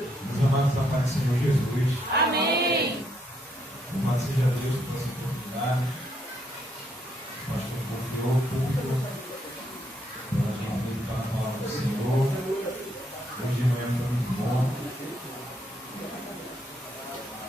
Meus amados, a paz do Senhor Jesus. Amém. Louvado seja Deus por essa oportunidade. O pastor confiou o público para a gente meditar na palavra do Senhor. Hoje de manhã foi muito bom.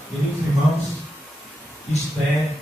Queridos irmãos, Esther,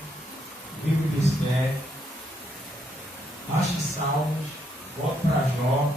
livro de Esther, ache Salmos, volte para Jó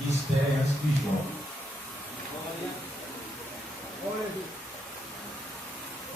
e Esther antes de Jó.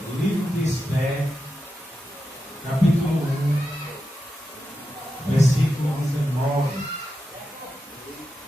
O livro de Esther, capítulo 1, versículo 19.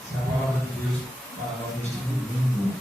Essa é a palavra de Deus para nós neste domingo.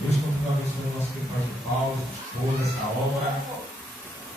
Deus continua abençoando o nosso querido Paulo, esposa, essa obra.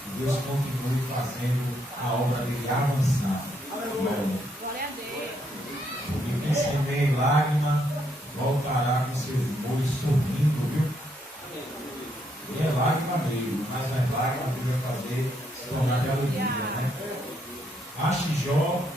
Que Deus continue fazendo a obra dele avançar. Glória a Deus. Porque quem semeia em lágrima voltará com seus molhos sorrindo, viu? E é lágrima mesmo, mas as lágrimas que vai fazer se tornar de alegria, né? Ache Jó,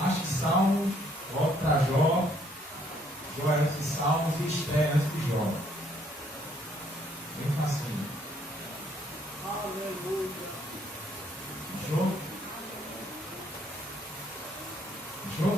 ache Salmos, volte para Jó, Jó antes de Salmos e Esther antes de Jó. Bem facinho. Aleluia. Fechou? Fechou?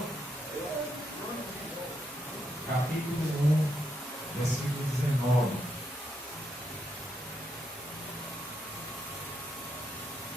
Capítulo 1, versículo 19.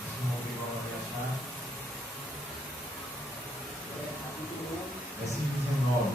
Se não ouvir, vamos achar. Versículo 19.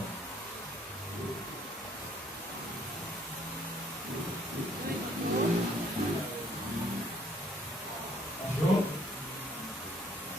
Fechou?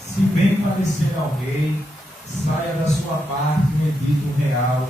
Se bem parecer ao rei, saia da sua parte um edito real,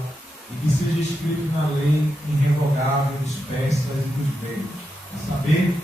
e que seja escrito na lei irrevogável dos persas e dos medos, a saber,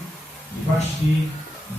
de Vasti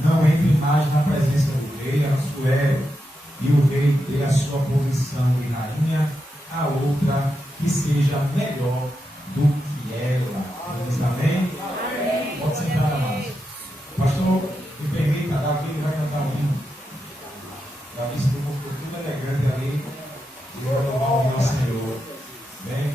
não entre mais na presença do rei Assuero, e o rei dê a sua posição de rainha a outra que seja melhor do que ela. Amém? Pode sentar, amados. Pastor, me permita, Davi vai cantar um hino. Davi se ficou tudo elegante ali, e vai louvar o nosso Senhor. Vem,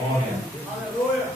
olha. Aleluia.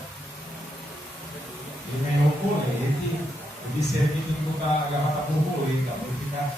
Ele ganhou o colete. Eu disse aqui que tem que botar a gravata borboleta, para ele ficar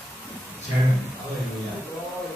tchan. Aleluia.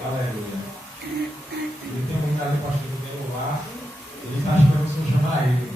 Aleluia. Ele tem um hino ali, pastor, que tem lá. Ele está esperando o Senhor chamar ele.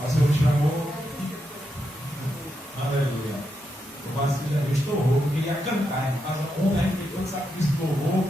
O Senhor me chamou. Aleluia. O Vasco estourou, porque ia cantar. Em casa, ontem a gente pegou o sacrifício de louvor.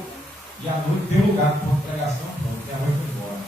E a noite deu lugar para uma pregação, pronto, e a noite foi embora.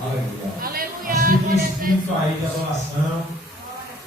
Aleluia. Aleluia. Mas fique em espírito aí de adoração,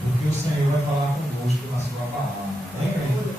porque o Senhor vai falar conosco na sua palavra. Amém, querido?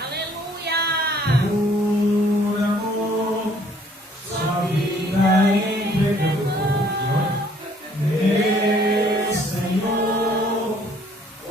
Aleluia. Por amor, sua vida entregou. Meu Senhor,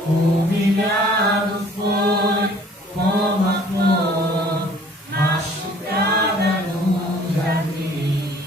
humilhado foi como a flor machucada no jardim.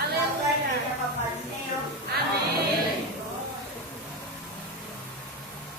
Aleluia. Papai do Senhor. Amém.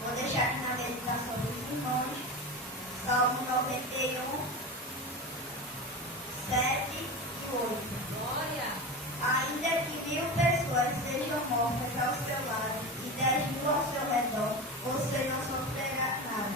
Vou deixar aqui na meditação dos irmãos, Salmo 91, 7 e 8. Glória. Ainda que 1000 pessoas sejam mortas ao seu lado e 10.000 ao seu redor, você não sofrerá nada.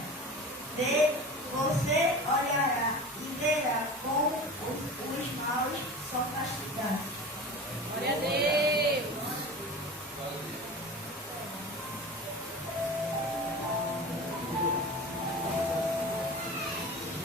Você olhará e verá como os maus são castigados. Glória a Deus.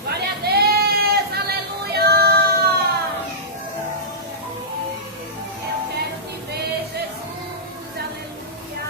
Glória a Deus. Aleluia. Eu quero te ver, Jesus. Aleluia.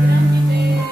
Grande Deus.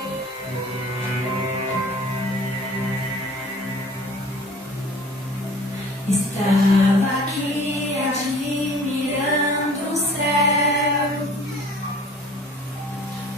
Estava aqui admirando o céu,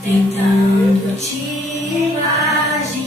tentando te imaginar,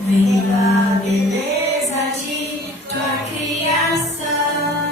vendo a beleza de tua criação.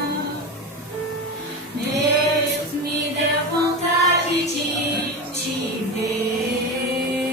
Deus me deu vontade de te ver.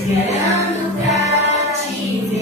esperando pra te ver.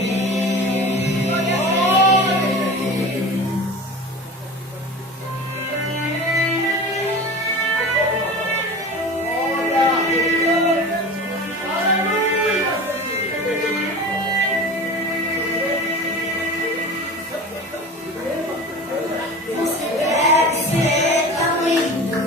Você deve ser tão lindo,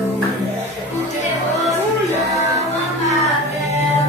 o teu rosto tão amável,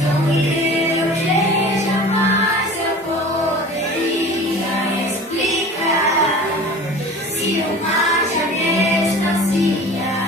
tão lindo que jamais eu poderia explicar. Se o mar já me extasia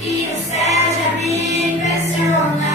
e o céu já me impressiona,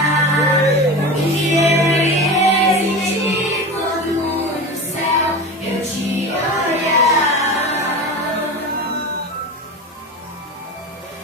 o que eu iria sentir quando no céu eu te olhar.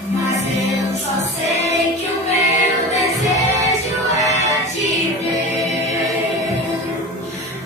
Mas eu só sei que o meu desejo é te ver.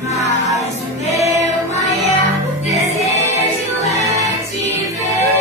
Mas o meu maior desejo é te ver.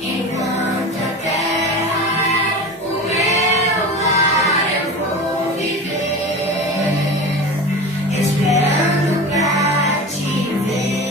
Enquanto a terra é o meu lar, eu vou viver, esperando pra te ver.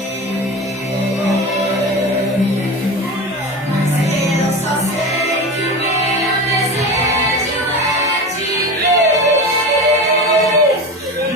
Mas eu só sei que o meu desejo é te ver.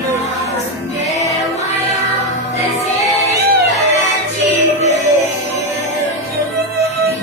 Mas o meu maior desejo é te ver.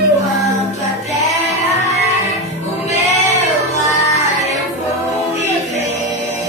Enquanto a terra é o meu lar, eu vou viver,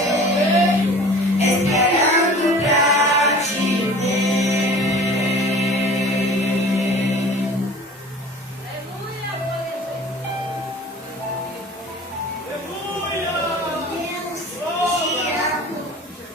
esperando pra te ver. Deus, te amo.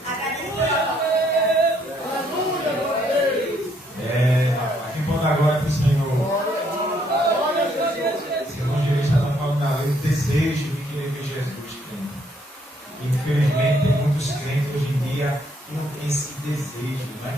Agradeço. Aqui pondo agora para o Senhor. Esse evangelista está falando da lei do desejo de querer ver Jesus, crente. Infelizmente, tem muitos crentes hoje em dia que não têm esse desejo, né?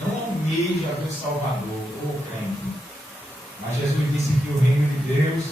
Não almeja ver o Salvador, ou crente. Mas Jesus disse que o reino de Deus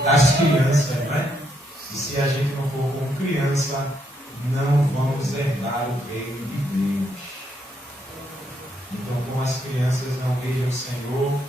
é das crianças, né? E se a gente não for como criança, não vamos herdar o reino de Deus. Então, como as crianças não vejam o Senhor,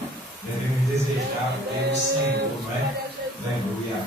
devemos desejar ver o Senhor, né? Aleluia.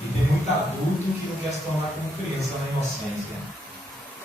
E tem muito adulto que não quer se tornar como criança na inocência.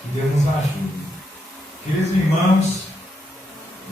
Que Deus nos ajude. Queridos irmãos,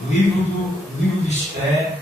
o livro de Esther,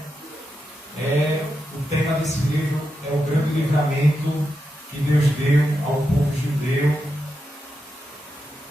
o tema desse livro é o grande livramento que Deus deu ao povo judeu.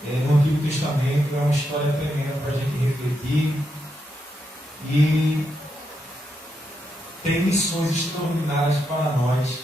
No Antigo Testamento é uma história tremenda para a gente refletir. E tem lições extraordinárias para nós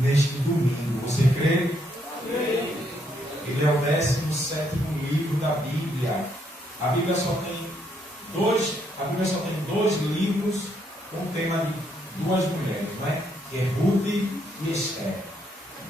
neste domingo. Você crê? Ele é o 17º livro da Bíblia. A Bíblia só tem dois livros com o tema de duas mulheres, não é? Que é Ruth e Esther.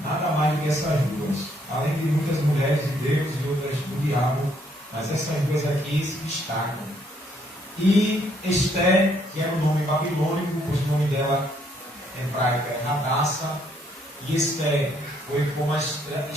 Nada mais do que essas duas. Além de muitas mulheres de Deus e outras do diabo, mas essas duas aqui se destacam. E Esther, que era um nome babilônico, pois o nome dela hebraica é Hadassah, e Esther foi como a estrela,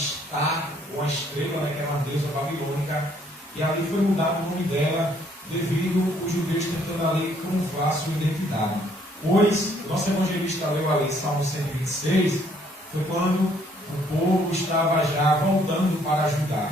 né, que era uma deusa babilônica, e ali foi mudado o nome dela devido os judeus tentando ali camuflar sua identidade. Pois, nosso evangelista leu ali Salmo 126, foi quando o povo estava já voltando para Judá.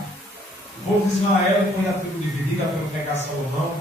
O povo de Israel foi a tribo dividida pelo pecado de Salomão.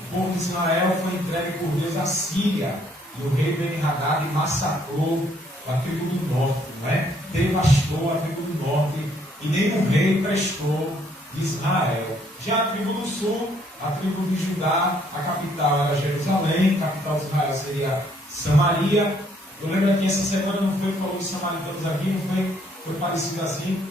O povo de Israel foi entregue por Deus à Síria. E o rei Ben-Hadad massacrou a tribo do norte, né? Devastou a tribo do norte. E nenhum rei prestou de Israel. Já a tribo do sul, a tribo de Judá, a capital era Jerusalém, a capital de Israel seria Samaria. Eu lembro que essa semana não foi falou dos samaritanos aqui, não foi? Foi parecido assim.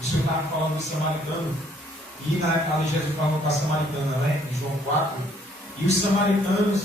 O Senhor estava falando dos samaritanos. E na época ali Jesus falou com a samaritana, né? Em João 4. E os samaritanos,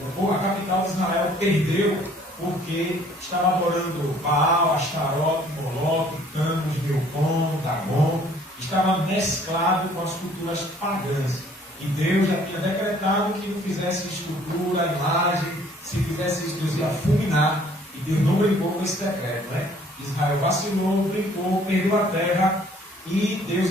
a capital de Israel, perdeu porque estava adorando Baal, Astarote, Moloque, Camus, Milcom, Dagon. Estava mesclado com as culturas pagãs. E Deus já tinha decretado que não fizesse escultura, imagem. Se fizesse isso, Deus ia fulminar. E Deus não brincou com esse decreto, né? Israel vacilou, brincou, perdeu a terra. e Deus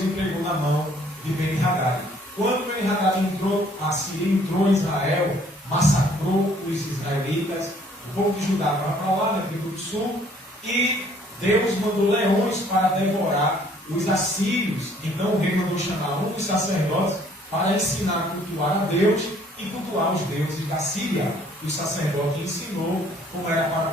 entregou na mão de Ben-Hadad. Quando Ben-Hadad entrou, a Síria entrou em Israel, massacrou os israelitas, o povo de Judá estava para lá, na tribo do sul, e Deus mandou leões para devorar os assírios. Então o rei mandou chamar um dos sacerdotes para ensinar a cultuar a Deus e cultuar os deuses da Síria. E o sacerdote ensinou como era para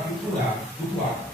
cultuar.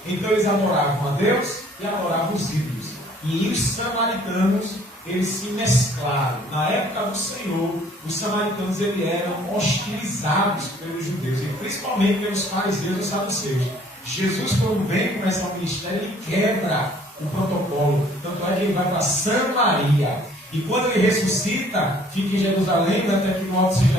Então eles adoravam a Deus e adoravam os ídolos. E os samaritanos, eles se mesclaram. Na época do Senhor, os samaritanos eles eram hostilizados pelos judeus, e principalmente pelos fariseus e saduceus. Jesus, quando vem começar o ministério, ele quebra o protocolo. Tanto é que ele vai para Samaria. E quando ele ressuscita, fica em Jerusalém, até que no alto seja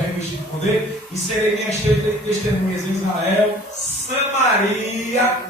revestido de poder, e serei minhas testemunhas em Israel, Samaria.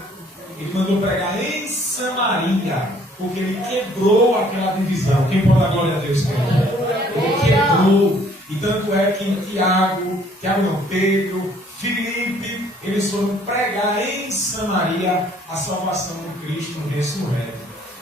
Ele mandou pregar em Samaria, porque ele quebrou aquela divisão. Quem pode dar glória a Deus? Ele quebrou. E tanto é que Tiago não, Pedro, Filipe, eles foram pregar em Samaria a salvação do Cristo ressurreto.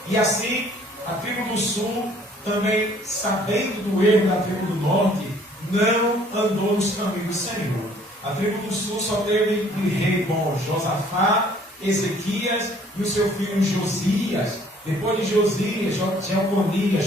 E assim, a tribo do sul, também sabendo do erro da tribo do norte, não andou nos caminhos do Senhor. A tribo do sul só teve de rei bom Josafá, Ezequias e o seu filho Josias. Depois de Josias, Jeconias,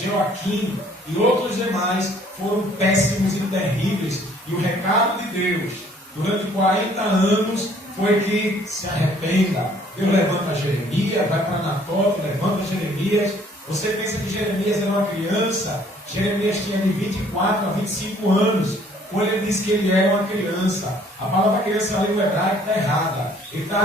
Joaquim e outros demais foram péssimos e terríveis. E o recado de Deus, durante 40 anos, foi que se arrependa. Deus levanta Jeremias, vai para Anatote, levanta Jeremias. Você pensa que Jeremias era uma criança? Jeremias tinha de 24 a 25 anos. Quando ele disse que ele era uma criança, a palavra criança ali no hebraico está errada. Ele está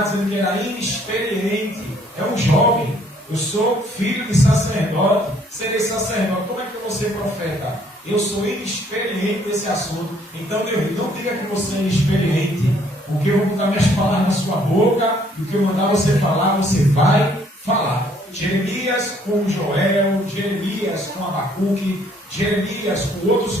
dizendo que era inexperiente. É um jovem. Eu sou filho de sacerdote. Serei sacerdote. Como é que eu vou ser profeta? Eu sou inexperiente nesse assunto. Então, Deus, não diga que você é inexperiente, porque eu vou botar minhas palavras na sua boca, e o que eu mandar você falar, você vai falar. Jeremias com Joel, Jeremias com Abacuque, Jeremias com outros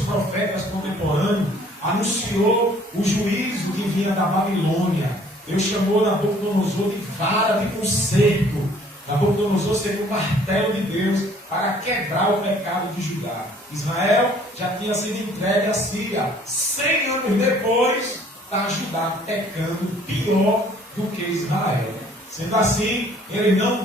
profetas contemporâneos, anunciou o juízo que vinha da Babilônia. Deus chamou Nabucodonosor de vara de concerto. Nabucodonosor seria o martelo de Deus para quebrar o pecado de Judá. Israel já tinha sido entregue à Síria. 100 anos depois, está Judá pecando pior do que Israel. Sendo assim, eles não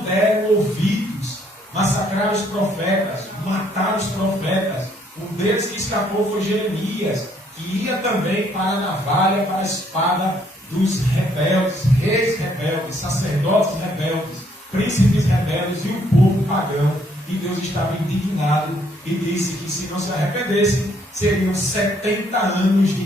deram ouvidos, massacraram os profetas, mataram os profetas. Um deles que escapou foi Jeremias, que ia também para a navalha, para a espada dos rebeldes, reis rebeldes, sacerdotes rebeldes, príncipes rebeldes e o povo pagão. E Deus estava indignado e disse que se não se arrependesse, seriam 70 anos de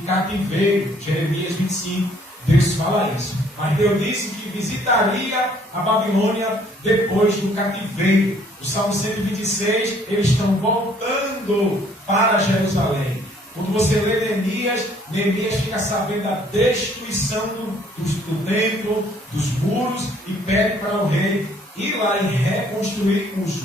cativeiro. Jeremias 25. Deus fala isso. Mas Deus disse que visitaria a Babilônia depois do cativeiro. O Salmo 126, eles estão voltando para Jerusalém. Quando você lê Neemias fica sabendo da destruição do templo, dos muros, e pede para o rei ir lá e reconstruir os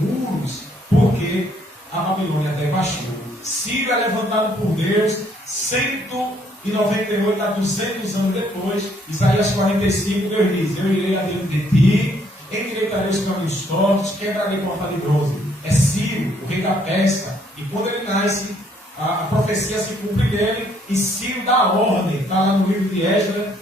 muros, porque a Babilônia devastou. Ciro é levantado por Deus, 198 a 200 anos depois. Isaías 45, Deus diz: eu irei adiante de ti, endireitarei os caminhos tortos, quebrarei porta de bronze. É Ciro, o rei da Pérsia. E quando ele nasce, a profecia se cumpre dele, e Ciro dá ordem, está lá no livro de Esdras,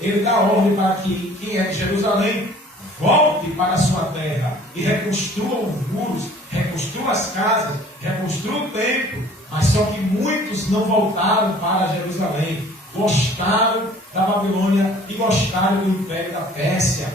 ele dá ordem para que quem é de Jerusalém volte para a sua terra e reconstrua os muros, reconstrua as casas, reconstrua o templo. Mas só que muitos não voltaram para Jerusalém, gostaram da Babilônia e gostaram do Império da Pérsia.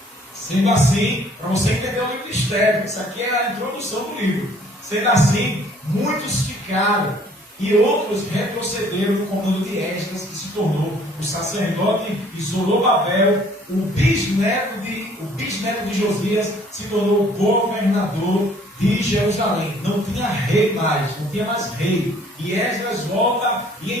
Sendo assim, para você entender o livro de Esdras, isso aqui é a introdução do livro. Sendo assim, muitos ficaram e outros retrocederam no comando de Esdras, que se tornou o sacerdote, e Zorobabel, o bisneto de Josias, se tornou o governador de Jerusalém. Não tinha rei mais, não tinha mais rei. E Esdras volta e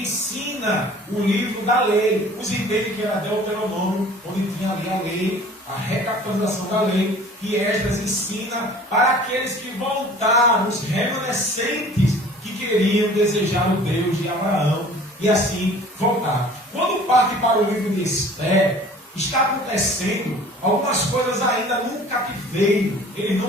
ensina o livro da lei. Os entendem que era Deuteronômio, onde tinha ali a lei, a recapitalização da lei. E Esdras ensina para aqueles que voltaram, os remanescentes que queriam desejar o Deus de Abraão, e assim voltar. Quando parte para o livro de Esther, está acontecendo algumas coisas ainda no cativeiro. Eles não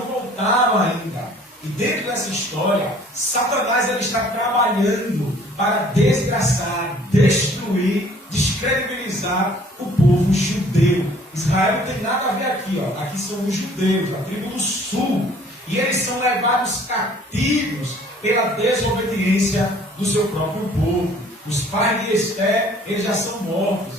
voltaram ainda. E dentro dessa história, Satanás ele está trabalhando para desgraçar, destruir, descredibilizar o povo judeu. Israel não tem nada a ver aqui, ó. Aqui são os judeus, a tribo do sul. E eles são levados cativos pela desobediência do seu próprio povo. Os pais de Esté, eles já são mortos.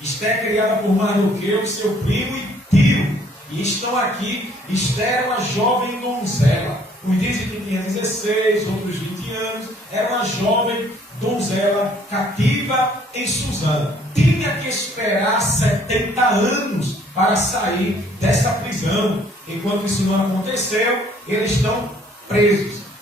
Esté é criada por Mardoqueu, seu primo e tio. E estão aqui. Esté era uma jovem donzela. Uns dizem que tinha 16, outros 20 anos. Era uma jovem donzela cativa em Susã. Tinha que esperar 70 anos para sair dessa prisão. Enquanto isso não aconteceu, eles estão presos.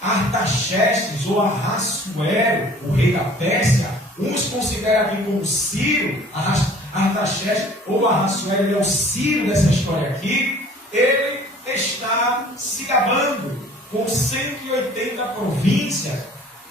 Artaxerxes ou Ahasuero, o rei da Pérsia, uns consideram aqui como Ciro. Artaxerxes ou Ahasuero, ele é o Ciro dessa história aqui. Ele está se gabando com 180 províncias.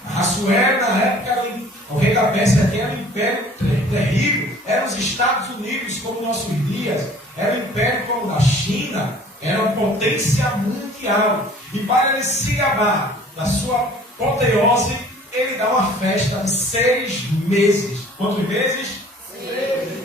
Ahasuero, na época, o rei da Pérsia aqui era um império terrível. Eram os Estados Unidos como nossos dias. Era um império como o da China. Era uma potência mundial. E para ele se gabar da sua apoteose, ele dá uma festa de 6 meses. Quantos meses?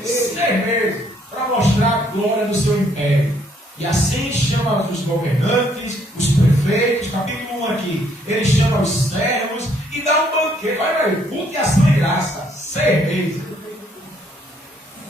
6 meses. Para mostrar a glória do seu império. E assim chama os governantes, os prefeitos, capítulo 1 aqui. Ele chama os servos e dá um banquete. Olha aí, culto e ação e graça. 6 meses.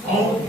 Bom.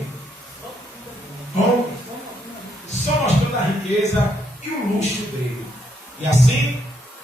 Só mostrando a riqueza e o luxo dele. E assim,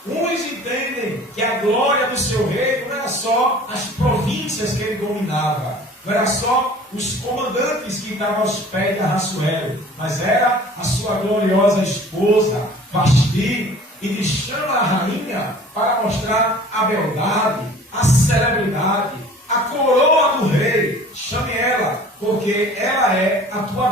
uns entendem que a glória do seu reino não era só as províncias que ele dominava, não era só os comandantes que estavam aos pés de Ahasuero, mas era a sua gloriosa esposa, Vasti. E lhe chama a rainha para mostrar a beldade, a celebridade, a coroa do rei. Chame ela, porque ela é a tua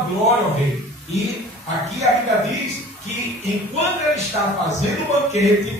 glória, ó rei. E aqui a Bíblia diz que enquanto ele está fazendo o banquete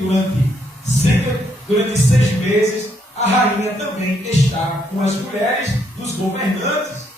durante 6 meses, a rainha também está com as mulheres dos governantes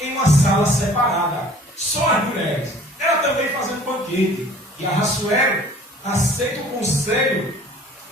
em uma sala separada. Só as mulheres. Ela também fazendo banquete. E Ahasuero aceita o conselho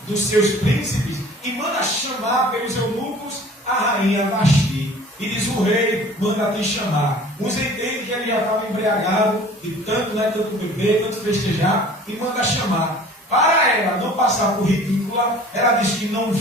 dos seus príncipes e manda chamar pelos eunucos a rainha Vasti. E diz: o rei manda te chamar. Uns entendem que ele já estava embriagado de tanto beber, tanto festejar, e manda chamar. Para ela não passar por ridícula, ela diz que não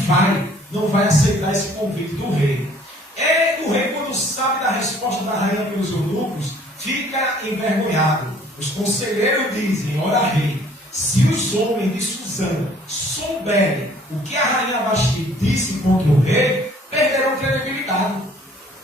vai aceitar esse convite do rei. E o rei, quando sabe da resposta da rainha pelos eunucos, fica envergonhado. Os conselheiros dizem: ora, rei, se os homens de Susã souberem o que a rainha Vasti disse contra o rei, perderão credibilidade.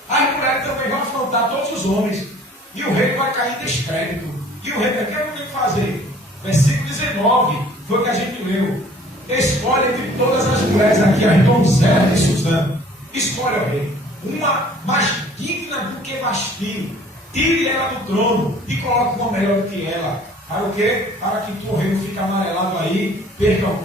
As mulheres também vão afrontar todos os homens. E o rei vai cair em descrédito. E o rei vai ter que fazer. Versículo 19, foi o que a gente leu. Escolhe entre todas as mulheres aqui, as donzelas de Susã. Escolhe o rei. Uma mais digna do que Vasti. Tire ela do trono e coloque uma melhor do que ela. Para o quê? Para que tu, rei, não fique amarelado aí, perca o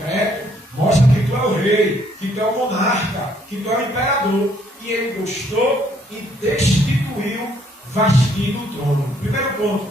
crédito. Mostra que tu é o rei, que tu é o monarca, que tu é o imperador. E ele gostou e destituiu Vasti do trono. Primeiro ponto: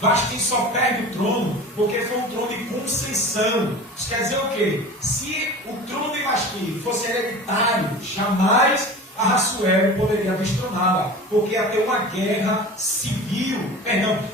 Vasti só perde o trono porque foi um trono de concessão. Isso quer dizer o quê? Se o trono de Vasti fosse hereditário, jamais Ahasuero poderia destroná-la, porque ia ter uma guerra civil,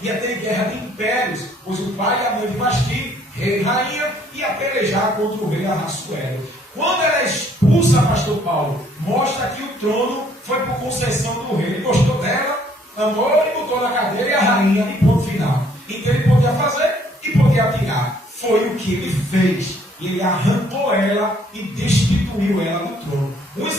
ia ter guerra de impérios, pois o pai e a mãe de Vasti, rei e rainha, ia pelejar contra o rei Ahasuero. Quando ela é expulsa, pastor Paulo, mostra que o trono foi por concessão do rei. Ele gostou dela, amou e botou na cadeira, e a rainha, e ponto final. Então ele podia fazer e podia tirar. Foi o que ele fez. E ele arrancou ela e destituiu ela do trono. Uns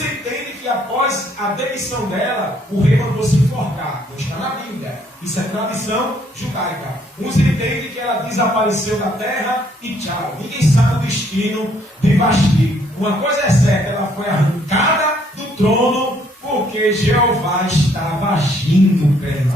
entendem que após a demissão dela, o rei mandou se enforcar. Não está na Bíblia. Isso é tradição judaica. Uns entendem que ela desapareceu da terra e tchau. Ninguém sabe o destino de Vasti. Uma coisa é certa, ela foi arrancada do trono porque Jeová estava agindo, crente.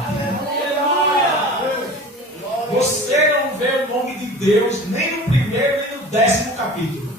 Você não vê o nome de Deus nem no primeiro nem no 10º capítulo.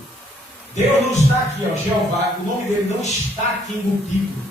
Deus não está aqui, ó, Jeová, o nome dele não está aqui no título.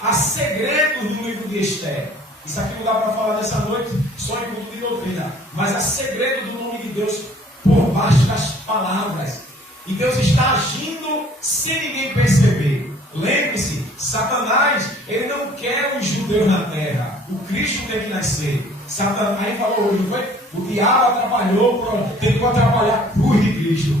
Há segredos no livro de Esther. Isso aqui não dá para falar nessa noite, só em culto de doutrina. Mas há segredo do nome de Deus por baixo das palavras. E Deus está agindo sem ninguém perceber. Lembre-se, Satanás, ele não quer os judeus na terra. O Cristo tem que nascer. Satanás falou hoje, não foi? O diabo atrapalhou, tentou atrapalhar a cruz de Cristo.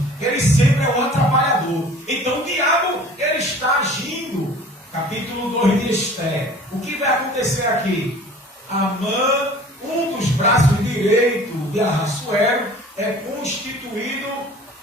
Ele sempre é um atrapalhador. Então o diabo, ele está agindo. Capítulo 2 de Esther. O que vai acontecer aqui? Amã, um dos braços direitos de Ahasuero, é constituído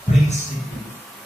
príncipe.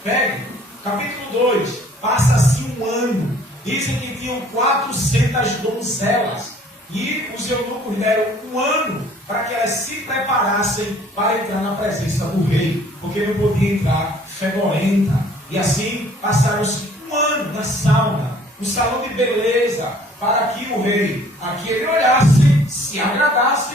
Pegue, capítulo 2. Passa-se um ano. Dizem que tinham 400 donzelas. E os eunucos deram um ano para que elas se preparassem para entrar na presença do rei. Porque não podia entrar fedorenta. E assim passaram-se um ano na sauna, no salão de beleza, para que o rei, aqui ele olhasse, se agradasse,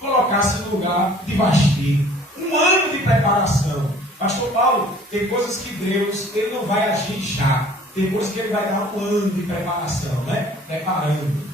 colocasse no lugar de Vasti. Um ano de preparação. Pastor Paulo, tem coisas que Deus, ele não vai agir já. Tem coisas que ele vai dar um ano de preparação, né? Preparando.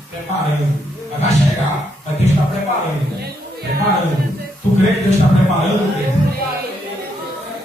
Mas vai chegar, mas Deus está preparando. Preparando. Tu crê que Deus está preparando?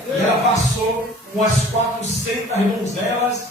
E ela passou com as 400 donzelas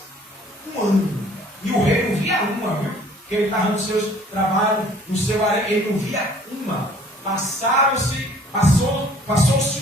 um ano. E o rei não via uma, viu? Porque ele estava nos seus trabalhos, no seu arém, ele não via uma. Passou-se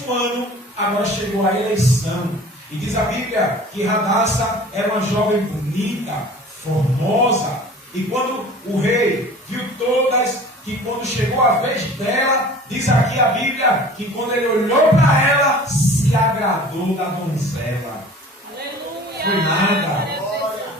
um ano, agora chegou a eleição. E diz a Bíblia que Radassa era uma jovem bonita, formosa. E quando o rei viu todas, que quando chegou a vez dela, diz aqui a Bíblia que quando ele olhou para ela, se agradou da donzela. Aleluia. Foi nada.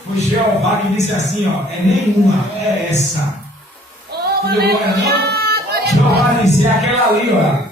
Foi Jeová que disse assim, ó, é nenhuma, é essa. Oh, Não é aleluia. não? Jeová disse, é aquela ali, ó,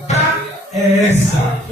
é essa.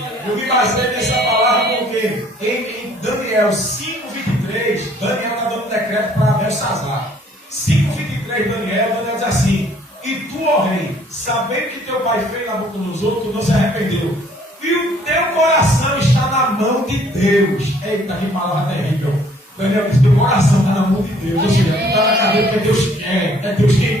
Eu me baseei nessa palavra porque em Daniel 5:23, Daniel está dando decreto para Belsazar. 5:23, Daniel diz assim: e tu, ó rei, sabendo que teu pai fez Nabucodonosor, tu não se arrependeu. E o teu coração está na mão de Deus. Eita, que palavra terrível. Daniel diz: teu coração está na mão de Deus. Ou seja, tu está na cadeia porque Deus quer. É Deus quem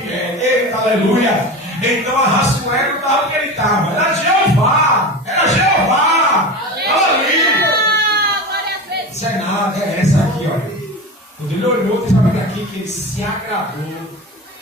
quer. Eita, aleluia. Então Ahasuero não estava onde ele estava. Era Jeová. Era Jeová. Isso é nada, é essa aqui, olha. Quando ele olhou, diz para aqui que ele se agradou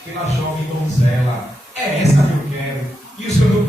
pela jovem donzela. É essa que eu quero. E o Senhor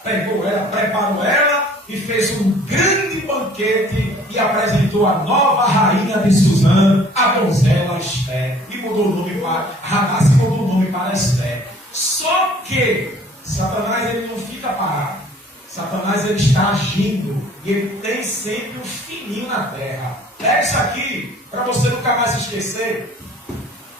preparou ela e fez um grande banquete e apresentou a nova rainha de Suzã, a donzela Esther. E mudou o nome para Radassa, mudou o nome para Esther. Só que Satanás ele não fica parado. Satanás ele está agindo e ele tem sempre um fininho na terra. Pega isso aqui para você nunca mais se esquecer.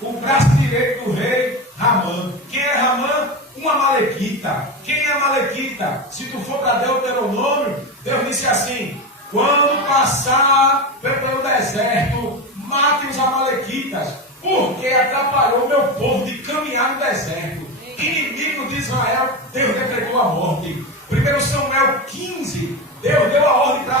O braço direito do rei Ramã. Quem é Ramã? Uma malequita. Quem é a malequita? Se tu for para Deuteronômio, Deus disse assim: quando passar pelo deserto, mate os amalequitas, porque atrapalhou meu povo de caminhar no deserto. Inimigo de Israel, Deus decretou a morte. 1 Samuel 15, Deus deu a ordem para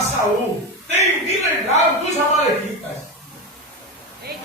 Saul: tenho me lembrado dos amalequitas.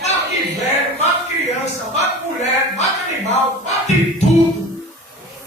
Mate velho, mate criança, mate mulher, mate animal, mate tudo.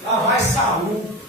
Lá vai Saul,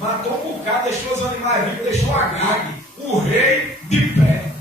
matou um bocado, deixou os animais vivos, deixou Agag, o rei de pé.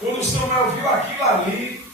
Quando Samuel viu aquilo ali,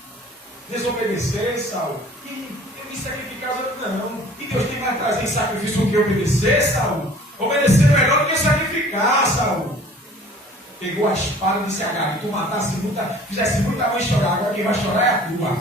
desobedecer, Saul. Eu me sacrificar, não. E Deus tem mais prazer em sacrifício do que obedecer, Saul. Obedecer é melhor do que sacrificar, Saul. Pegou a espada e disse a Agag: tu matasse muita, fizesse muita mãe chorar, agora quem vai chorar é a tua.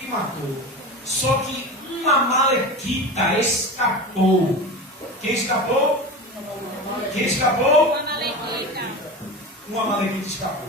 E matou. Só que uma malequita escapou. Quem escapou? Quem escapou? Uma malequita. Uma malequita escapou.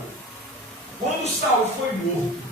Quando Saul foi morto,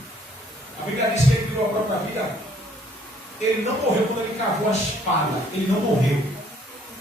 a Bíblia diz que ele tirou a própria vida. Ele não morreu quando ele cavou a espada. Ele não morreu.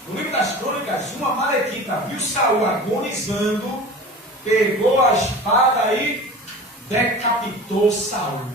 No livro das Crônicas, uma malequita viu Saul agonizando, pegou a espada e decapitou Saul.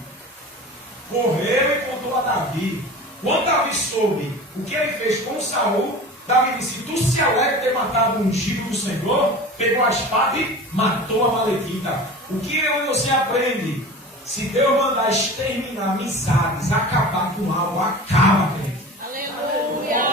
Correu e contou a Davi. Quando Davi soube o que ele fez com Saul, Davi disse: tu se alegra ter matado o ungido do Senhor, pegou a espada e matou a malequita. O que eu e você aprende? Se Deus mandar exterminar amizades, acabar com algo, acaba, gente. Aleluia.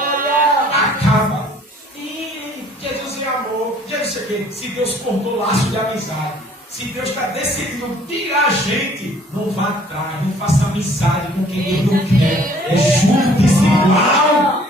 Acaba. E Jesus é amor. Jesus sei o quê? Se Deus cortou laço de amizade, se Deus está decidindo tirar a gente, não vá atrás, não faça amizade com quem Deus não quer. É justo desigual.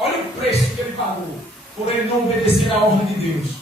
Olha o preço que ele pagou por ele não obedecer à ordem de Deus.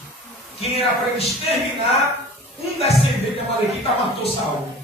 Quem era para ele exterminar, um descendente amalequita matou Saul.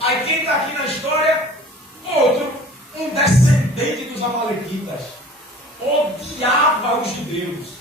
Aí quem está aqui na história? Outro, um descendente dos amalequitas. Odiava os judeus.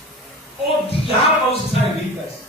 Odiava os israelitas.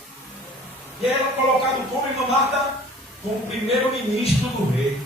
E era colocado como irmã Marta? Como primeiro-ministro do rei.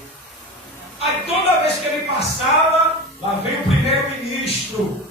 Aí toda vez que ele passava, lá vem o primeiro-ministro.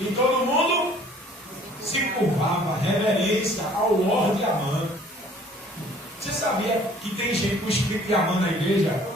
E todo mundo se curvava, reverência ao Lorde Amã. Você sabia que tem gente com o espírito de Amã na igreja?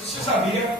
Você sabia?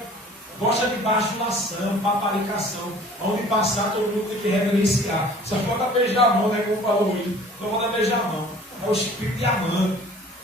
Gosta de bajulação, paparicação. Onde passar, todo mundo tem que reverenciar. Só falta beijar a mão, né? Como falou hoje. Só falta beijar a mão. É o espírito de Amã.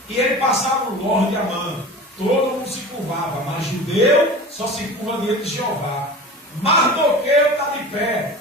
E ele passava o Lorde Amã. Todo mundo se curvava, mas judeu só se curva diante de Jeová. Mardoqueu está de pé.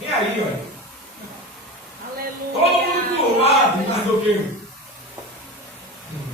Vem aí, olha. Aleluia. Todo mundo curvado, Mardoqueu.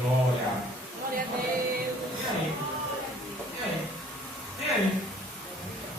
Glória. Glória a Deus. Vem aí.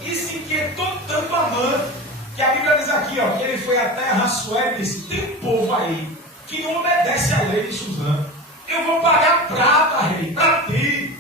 Isso inquietou tanto Amã, que a Bíblia diz aqui, ó, que ele foi até Arraçoé e disse: tem um povo aí que não obedece à lei de Suzã. Eu vou pagar prata, rei, para ti.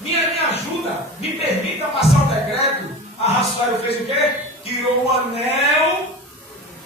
Me ajuda, me permita passar o decreto. Arraçoé fez o quê? Tirou o anel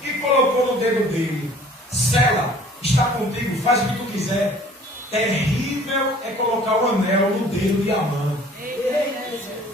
e colocou no dedo dele. Sela, está contigo, faz o que tu quiser. Terrível é colocar o anel no dedo de Amã.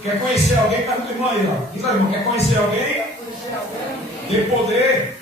Quer conhecer alguém? Pergunta o irmão aí, ó. Diz aí, irmão, quer conhecer alguém? Dê poder.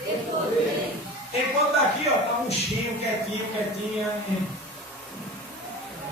Enquanto tá aqui, ó, tá murchinho, quietinha.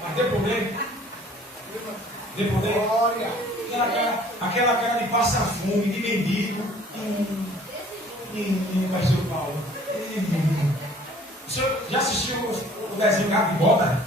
Mas dê poder. Dê poder. Aquela cara de passa-fome, de mendigo. Pastor Paulo. O senhor já assistiu o desenho Gato de Bota?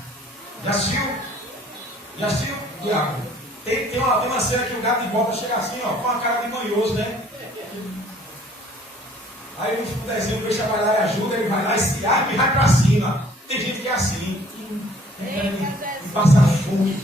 Já assistiu? Diabo. Tem uma cena que o Gato de Bota chega assim, ó, com a cara de manhoso, né? Aí o desenho, o peixe vai lá e ajuda, ele vai lá e se arma e vai pra cima. Tem gente que é assim. E passa fome.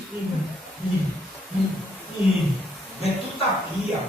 É tudo tapia.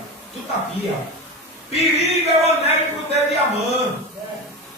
Perigo é o anel pro dedo de Amã.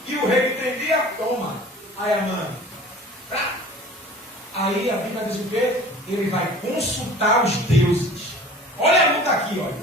E o rei entendia, toma. Aí Amã. Aí a Bíblia diz o quê? Ele vai consultar os deuses. Olha a luta aqui, olha.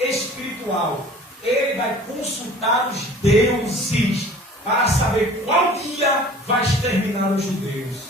Espiritual. Ele vai consultar os deuses para saber qual dia vai exterminar os judeus.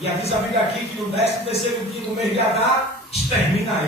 E diz a Bíblia aqui que no 13º dia do mês de Adar, extermina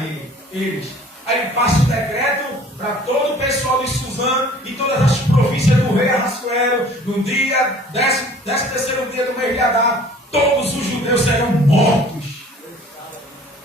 eles. Aí ele passa o decreto para todo o pessoal de Suzã e todas as províncias do rei Ahasuero. No dia 13º dia do mês de Adar, todos os judeus serão mortos.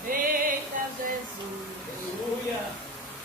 Eita Jesus. Aleluia.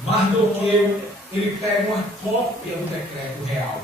Mardoqueu, ele pega uma cópia do decreto real.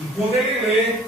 E quando ele lê,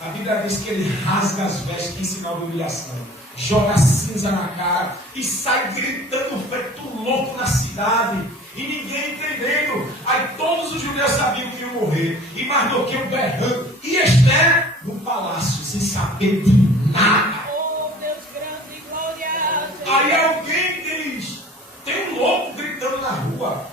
a Bíblia diz que ele rasga as vestes em sinal de humilhação, joga cinza na cara e sai gritando feito louco na cidade. E ninguém entendendo. Aí todos os judeus sabiam que iam morrer. E Mardoqueu berrando. E Esther no palácio, sem saber de nada. Oh, Deus grande, glória a Deus. Aí alguém diz: tem um louco gritando na rua.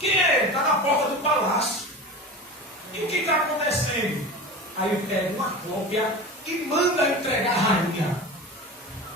Quem é? Está na porta do palácio. E o que está acontecendo? Aí ele pega uma cópia e manda entregar a rainha.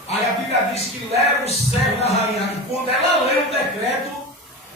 Aí a Bíblia diz que leva o servo da rainha. E quando ela lê o decreto,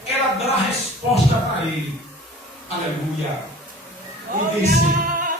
ela dá a resposta para ele. Aleluia. E disse: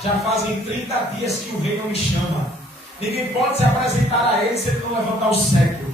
já fazem 30 dias que o rei não me chama. Ninguém pode se apresentar a ele se ele não levantar o cetro.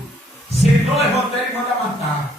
Se ele não levantar, ele manda matar.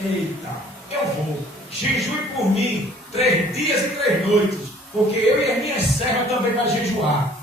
Eita, eu vou. Jejue por mim 3 dias e 3 noites. Porque eu e as minhas servas também vamos jejuar.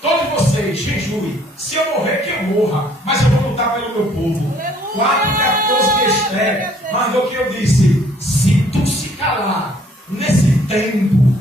Todos vocês, jejue. Se eu morrer, que eu morra. Mas eu vou lutar pelo meu povo. 4:14 de Esther. Mas o que eu disse: se tu se calar nesse tempo,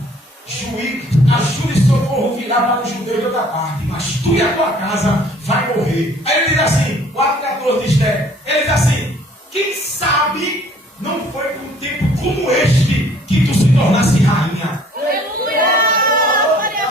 ajude e socorro virá. lá para os judeus de outra parte, mas tu e a tua casa vai morrer. Aí ele diz assim, 4,14 de Esther, ele diz assim, quem sabe não foi por um tempo como este que tu se tornasse rainha.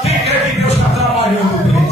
Quem crê que Deus está trabalhando, gente?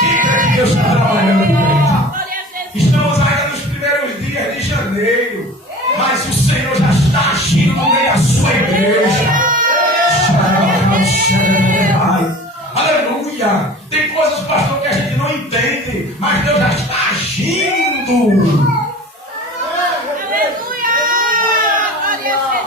Quem crê que Deus está trabalhando, gente? Estamos ainda nos primeiros dias de janeiro, mas o Senhor já está agindo no meio da sua igreja. Aleluia! Tem coisas, pastor, que a gente não entende, mas Deus já está agindo.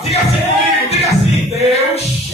Diga assim comigo, diga assim, Deus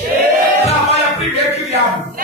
trabalha primeiro que o diabo.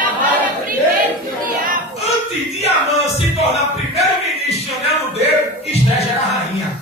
Antes de Amã se tornar primeiro-ministro e anel no dedo, Esther já era rainha.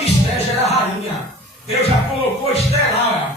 Esther já era rainha. Deus já colocou Esther lá,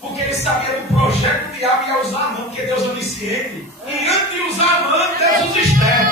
porque ele sabia do projeto do diabo ia usar Amã, porque Deus é onisciente. E antes de usar Amã, Deus usa Esther.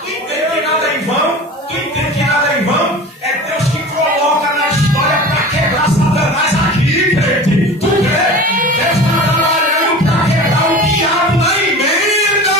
Tu entende que nada é em vão? Tu entende que nada é em vão? É Deus que coloca na história para quebrar Satanás aqui, crente. Tu crê? Deus está trabalhando para quebrar o diabo na emenda.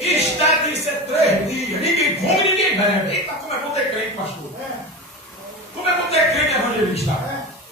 Esther disse 3 dias. Ninguém come, ninguém bebe. Eita, como é bom ter crente, pastor. Como é bom ter crente, evangelista.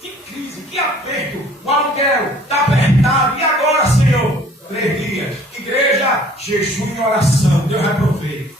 Que crise, que aperto. O aluguel está apertado. E agora, Senhor? 3 dias. Igreja, jejum e oração. Deus vai prover.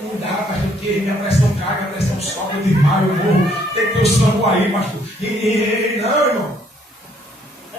Não dá, pastor, porque minha pressão cai, minha pressão sobe, eu desmaio, eu morro. Tem que ter o sangue aí, pastor. Não, irmão.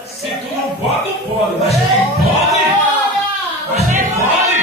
Se tu não pode, não pode. Mas quem pode,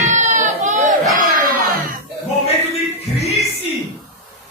momento de crise.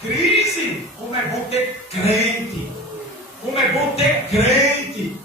Crise. Como é bom ter crente. Como é bom ter crente.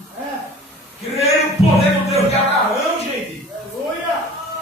Crer no poder do Deus de Abraão, gente.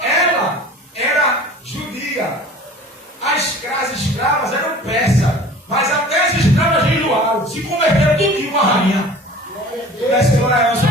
Ela era judia. As escravas eram persas. Mas até as escravas de João se converteram tudo em uma rainha. Desce glória a Deus,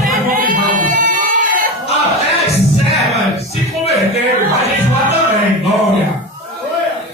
até as servas se converteram. A gente lá também, glória.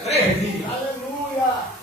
3 dias.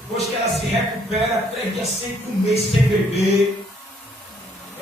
Depois que ela se recupera, 3 dias sem comer, sem beber.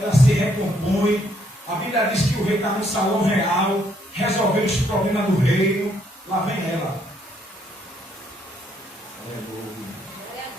Ela se recompõe. A Bíblia diz que o rei está no salão real, resolvendo os problemas do reino. Lá vem ela.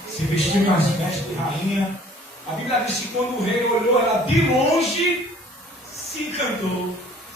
Se vestiu nas vestes de rainha. A Bíblia diz que quando o rei olhou ela de longe, se encantou.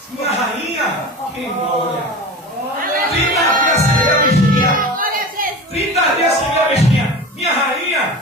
Minha rainha, que glória. 30 dias sem ver a bichinha. 30 dias sem ver a bichinha. Minha rainha,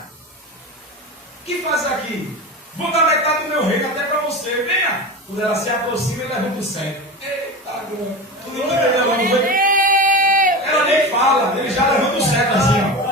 o que faz aqui? Vou dar metade do meu reino até para você. Venha. Quando ela se aproxima, ele levanta o cetro. Eita, glória. Tu não entendeu, não foi? Ela nem fala, ele já levanta o cetro assim, ó.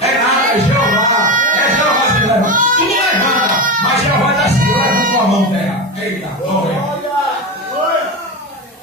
É nada, é Jeová. É Jeová se levanta. Tu não levanta, mas Jeová está assim, levanta com a mão terra. Eita, glória.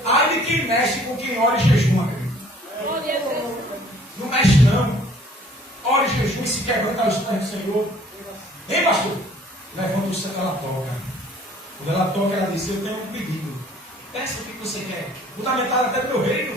Ai de quem mexe com quem ora e jejuma, querido. Não mexe não. Ora e jejum e se quebranta aos pés do Senhor. Hein, pastor? Levanta o cetro, ela toca. Quando ela toca, ela diz, eu tenho um pedido. Peça o que você quer. Vou dar metade até do meu reino.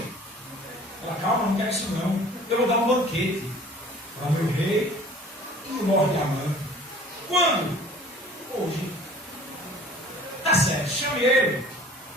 Ela, calma, não quero isso não. Eu vou dar um banquete para meu rei e o Lorde Amã. Quando? Hoje. Tá certo, chame ele.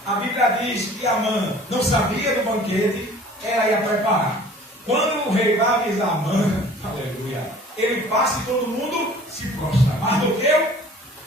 A Bíblia diz que Amã não sabia do banquete, ela ia preparar. Quando o rei vai avisar Amã, aleluia, ele passa e todo mundo se prostra. Mais do que eu,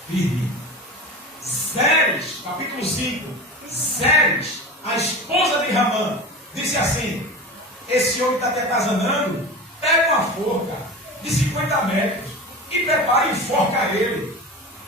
firme. Zeres, capítulo 5, Zeres, a esposa de Ramã, disse assim, esse homem está te atasanando, pega uma forca de 50 metros e prepara e enforca ele.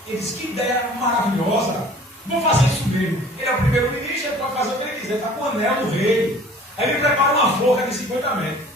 Ele disse, que ideia maravilhosa, vou fazer isso mesmo. Ele é o primeiro-ministro, ele pode fazer o que ele quiser, está com o anel do rei. Aí ele prepara uma forca de 50 metros.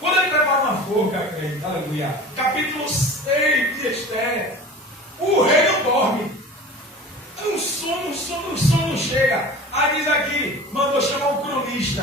Quando ele prepara uma forca, aleluia, capítulo 6 de Esther, o rei não dorme. O sono não chega. Aí diz aqui, mandou chamar o cronista.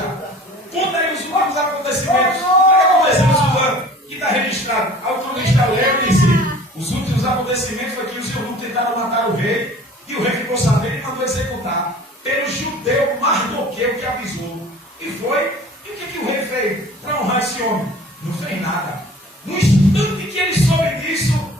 Conta aí os últimos acontecimentos. O que aconteceu, Suzano? Que está registrado. Aí o cronista leu e disse, os últimos acontecimentos foi que os eunucos tentaram matar o rei. E o rei ficou sabendo e mandou executar. Pelo judeu Mardoqueu que avisou. E foi. E o que o rei fez para honrar esse homem? Não fez nada. No instante que ele soube disso,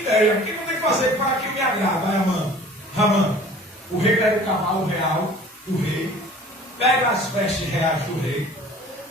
ideia. O que eu tenho que fazer para que me agrade? Vai, Ramã. O rei pega o cavalo real do rei, pega as vestes reais do rei,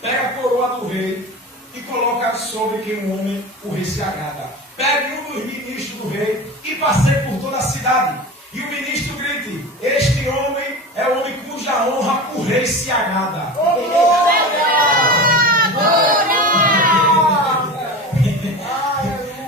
pega a coroa do rei e coloca sobre quem o homem, o rei se agrada. Pegue um dos ministros do rei e passeie por toda a cidade. E o ministro grite: este homem é o homem cuja honra o rei se agrada.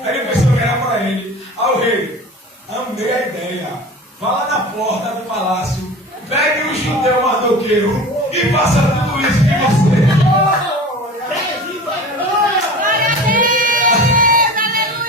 Aí ele pensou que era para ele. Ao rei, amei a ideia. Vá lá na porta do palácio, pegue um judeu mardoqueiro e faça tudo isso que você.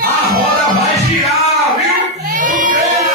A roda vai girar, viu?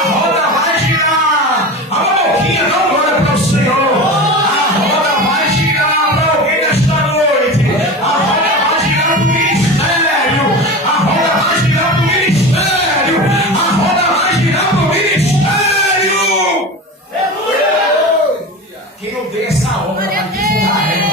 A roda vai girar. A boquinha não olha para o Senhor. A roda vai girar para alguém nesta noite. A roda vai girar para o ministério. A roda vai girar para o ministério. A roda vai girar para o ministério. Quem odeia essa obra vai divulgar ela.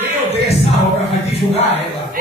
Quem odeia essa obra vai divulgar ela.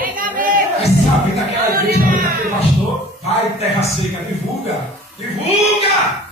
Vai saber daquela igreja, daquele pastor. Vai, terra seca, divulga. Divulga!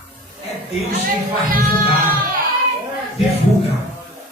É Deus quem vai divulgar.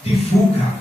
Divulga.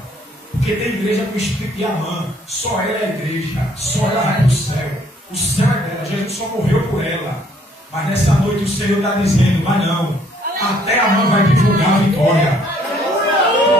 Porque tem igreja com o espírito de Amã. Só ela é igreja. Só ela vai para o céu. O céu é dela. Jesus só morreu por ela. Mas nessa noite o Senhor está dizendo: mas não. Até a mão vai divulgar a vitória.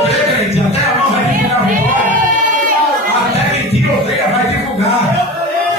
Crente, até a mão vai divulgar a vitória. Até quem te odeia vai divulgar.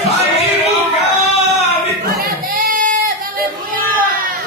Vai divulgar a vitória.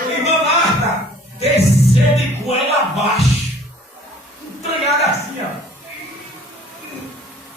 Irmã Marta desceu de goela abaixo. Entranhada assim, ó.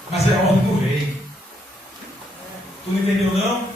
Mas é ordem do rei. Tu não entendeu, não?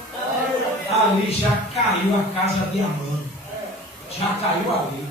Ali já caiu a casa de Amã. Já caiu ali.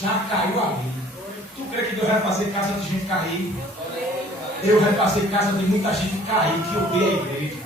Já caiu ali. Tu crê que Deus vai fazer casa de gente cair? Deus vai fazer casa de muita gente cair que odeia a igreja.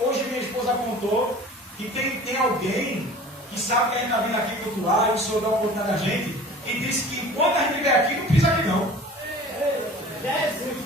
Hoje minha esposa contou que tem alguém que sabe que a gente está vindo aqui cultuar e o Senhor dá a oportunidade da gente e disse que enquanto a gente vier aqui, não pisa aqui não.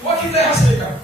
Olha que terra seca.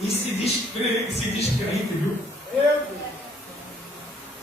E se diz crente, viu?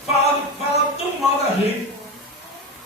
Fala tão mal da gente.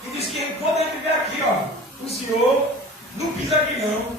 E diz que quando a gente vier aqui, ó, o Senhor não pisa aqui não.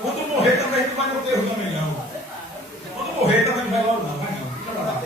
Quando morrer também não vai no enterro também não. Quando morrer também não vai logo não. Vai não. Fica pra lá.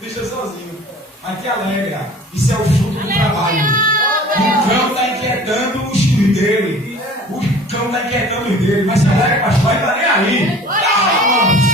Deixa sozinho. Mas te alegra. Isso é o fruto do trabalho. O cão está inquietando os filhos dele. O cão está inquietando os dele. Mas se alegra, pastor, ele está nem aí.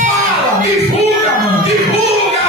Fala, divulga, mano. Divulga!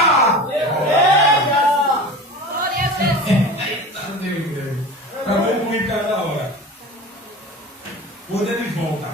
Acabou comigo cada hora. Quando ele volta,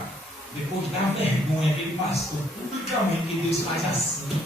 depois da vergonha que ele passou, publicamente, que Deus faz assim.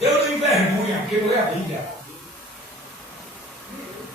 Deus não envergonha, porque não é a Bíblia.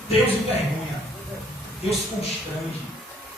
Deus envergonha. Deus constrange.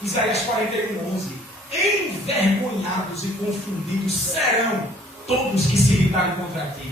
Isaías 41:11. Envergonhados e confundidos serão todos que se irritarem contra ti.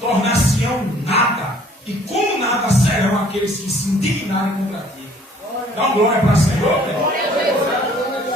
Tornar-se-ão nada. E como nada serão aqueles que se indignarem contra ti. Dá uma glória para o Senhor.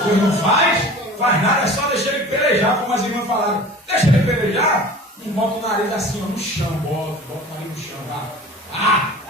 Deus não faz nada, é só deixar ele pelejar, como as irmãs falaram. Deixa ele pelejar. E bota o nariz assim, ó, no chão. Bota o nariz no chão.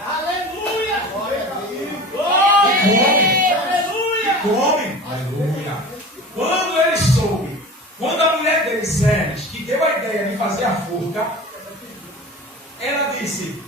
Aleluia! E come. Aleluia! Quando ele soube, quando a mulher dele, Zeres, que deu a ideia de fazer a forca, ela disse,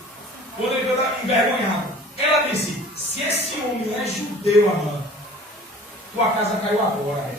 quando ele veio envergonhado, ela disse: se esse homem é judeu, Amã, tua casa caiu agora.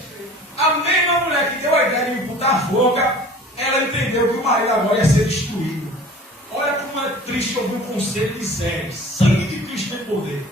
A mesma mulher que deu a ideia de imputar a forca, ela entendeu que o marido agora ia ser destruído. Olha como é triste ouvir o conselho de Zeres. Sangue de Cristo tem poder.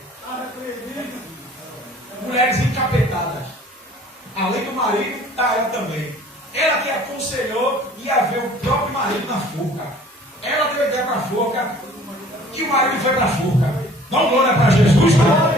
Mulheres encapetadas. Além do marido, está ela também. Ela que aconselhou ia ver o próprio marido na forca. Ela deu a ideia para a forca e o marido foi para a forca. Dá uma glória para Jesus, mano.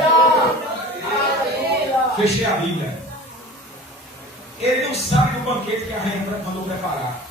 Fechei a Bíblia. Ele não sabe do banquete que a rainha mandou preparar.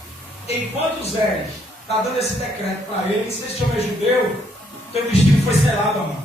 Enquanto Zé está dando esse decreto para ele, se esse homem é judeu, teu destino foi selado, Amã.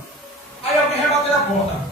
Aí alguém vai bater na porta.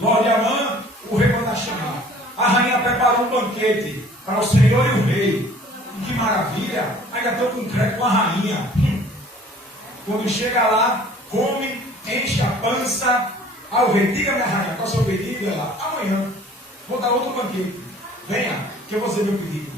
Lorde Amã, o rei manda chamar. A rainha preparou um banquete para o senhor e o rei. E que maravilha! Ainda estou com crédito com a rainha. Quando chega lá, come, enche a pança. Ah, o rei, diga minha rainha, qual é o seu pedido? Ela, amanhã, vou dar outro banquete. Venha, que eu vou fazer meu pedido.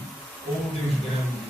Oh, Deus grande.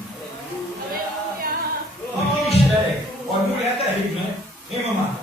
Aleluia. Que mistério. Olha, mulher é terrível, né? Hein, mamãe?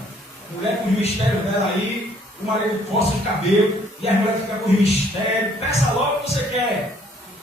Mulher com os mistérios dela aí, o marido coça os cabelos, e a mulher fica com os mistérios. Peça logo o que você quer.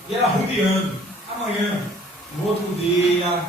E ela rodeando. Amanhã, no outro dia,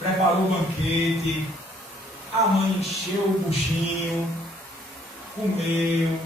preparou o banquete. A mãe encheu o buchinho, comeu.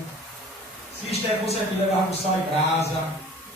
Se Esther conseguir levar para o sal e brasa,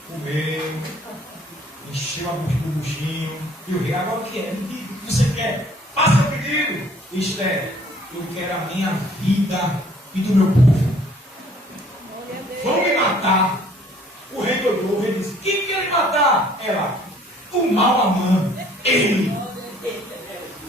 comeu. Encheu o buchinho. E o rei, agora o que é? Me diga o que você quer. Faça o pedido. Esther, eu quero a minha vida e do meu povo. Vão me matar. O rei olhou, o rei disse, quem quer me matar? Ela, o mau Amã, ele.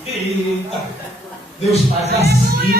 Eita, Deus faz assim.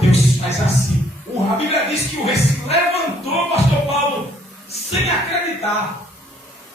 Deus faz assim. A Bíblia diz que o rei se levantou, pastor Paulo, sem acreditar.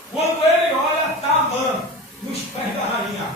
Quando ele olha, está Amã nos pés da rainha.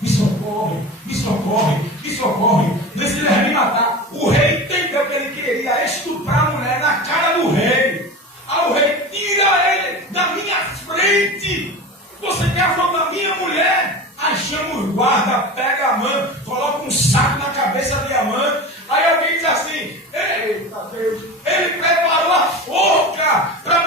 Me socorre, me socorre, me socorre. Nesse ele vai me matar. O rei entendeu que ele queria estuprar a mulher na cara do rei. Ah, o rei, tira ele da minha frente. Você quer a mão da minha mulher? Aí chama o guarda, pega a mão, coloca um saco na cabeça de Amã. Aí alguém diz assim, eita Deus, ele preparou a forca para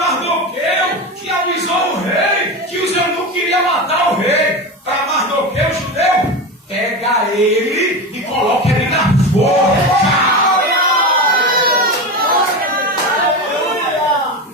Mardoqueu, que avisou o rei, que os eunucos queriam matar o rei. Para Mardoqueu, judeu, pega ele e coloca ele na forca.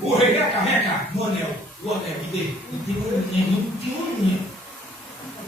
O rei vem cá, o anel, me dê um anel.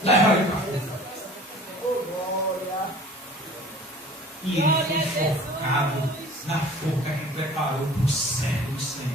Leva ele para forca. E ele foi focado na forca que preparou para o servo do Senhor.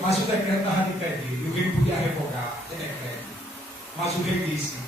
Mas o decreto estava de pé dele. O rei não podia revogar. É decreto. Mas o rei disse,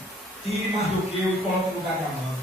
tire Mardoqueu e coloque no lugar de Amã.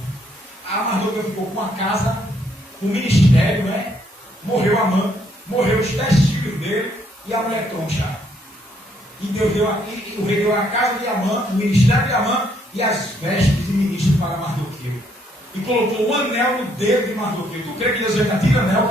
A Mardoqueu ficou com a casa, com o ministério, né? Morreu Amã, morreu os 10 filhos dele e a mulher troncha. E o rei deu a casa de Amã, o ministério de Amã e as vestes de ministro para Mardoqueu. E colocou o anel no dedo de Mardoqueu. Tu crê que Deus vai tirar anel,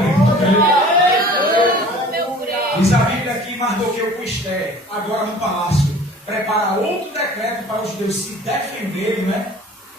diz a Bíblia que Mardoqueu com Esther, agora no palácio, prepara outro decreto para os judeus se defenderem, né,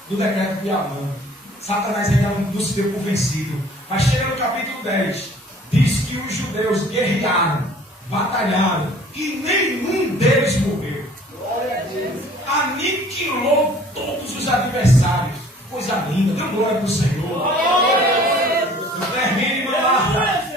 do decreto de Amã. Satanás ainda não se deu por vencido. Mas chega no capítulo 10, diz que os judeus guerrearam, batalharam, e nenhum deles morreu. Aniquilou todos os adversários. Coisa linda, deu glória para o Senhor. Termine, irmã Marta.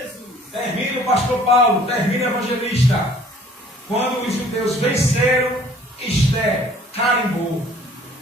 Termine o pastor Paulo. Termine o evangelista. Quando os judeus venceram, Esther carimbou.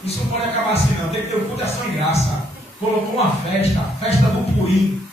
Isso não pode acabar assim, não. Tem que ter o culto de ação e graça. Colocou uma festa, festa do Purim.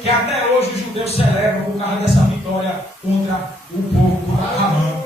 Que até hoje os judeus celebram por causa dessa vitória contra o povo, contra Amã.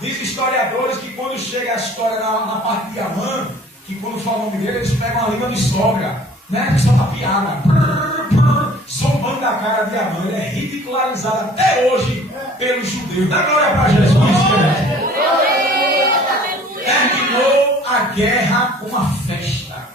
Diz historiadores que quando chega a história na parte de Amã, que quando falam o nome dele, eles pegam a língua de sogra, né? Que só uma piada. Zombando da cara de Amã. Ele é ridicularizado até hoje pelos judeus. Dá glória para Jesus. Terminou a guerra com uma festa.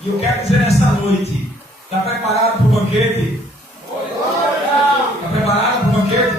E eu quero dizer nessa noite, está preparado para o banquete? Está preparado para o banquete?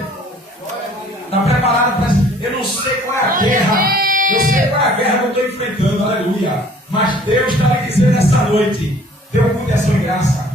Está preparado para... Eu não sei qual é a guerra. Eu sei qual é a guerra que eu estou enfrentando, aleluia. Mas Deus está lhe dizendo nessa noite: dê um culto de ação e graça.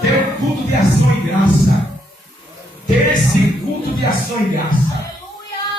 Dê um culto de ação e graça. Dê esse culto de ação e graça.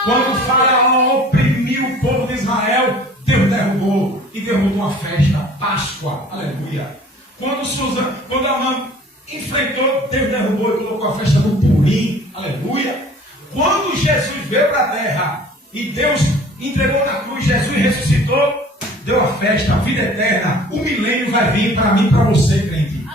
Quando Faraó oprimiu o povo de Israel, Deus derrubou. E derrubou uma festa, Páscoa, aleluia. Quando Amã enfrentou, Deus derrubou e colocou a festa do Purim, aleluia. Quando Jesus veio para a terra e Deus entregou na cruz, Jesus ressuscitou, deu a festa, a vida eterna, o milênio vai vir para mim e para você, crente.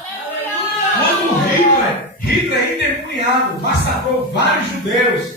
Quando Hitler endemoniado, massacrou vários judeus,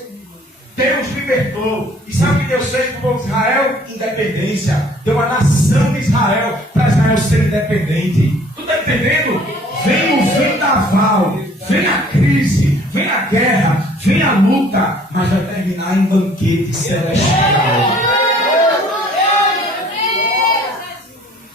Deus libertou. E sabe o que Deus fez para o povo de Israel? Independência. Deu uma nação de Israel para Israel ser independente. Tu está entendendo? Vem o vendaval, vem a crise, vem a guerra, vem a luta, mas vai terminar em banquete celestial.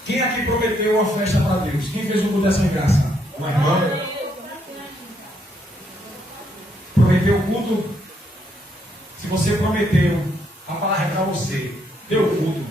Quem aqui prometeu uma festa para Deus? Quem fez um culto dessa graça? Uma irmã? Prometeu o culto? Se você prometeu, a palavra é para você. Deu culto.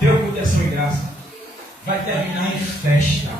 Deu culto dessa graça. Vai terminar em festa.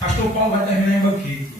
Pastor Paulo vai terminar em banquete.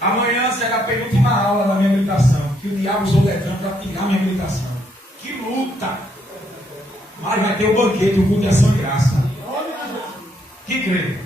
Amanhã será a penúltima aula da minha meditação. Que o diabo usou o decano para tirar minha meditação. Que luta! Mas vai ter o banquete, o culto de ação e graça. Quem crê?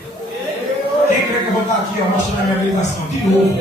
Quem crê que eu vou estar aqui mostrando a minha meditação? De novo.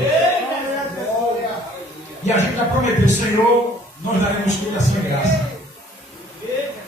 E a gente já prometeu, Senhor, nós daremos culto de ação e graça.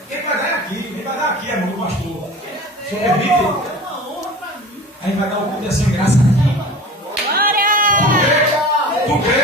Quem vai dar aqui? Quem vai dar aqui, irmão do pastor? O senhor permite? A gente vai dar o culto de ação e graça aqui. Tu crê?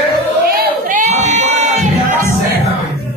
A vitória da gente já está certa, gente.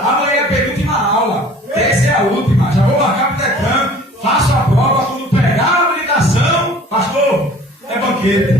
Amanhã é a penúltima aula. Essa é a última. Já vou marcar para o decano. Faço a prova. Quando pegar a habilitação, pastor, é banquete.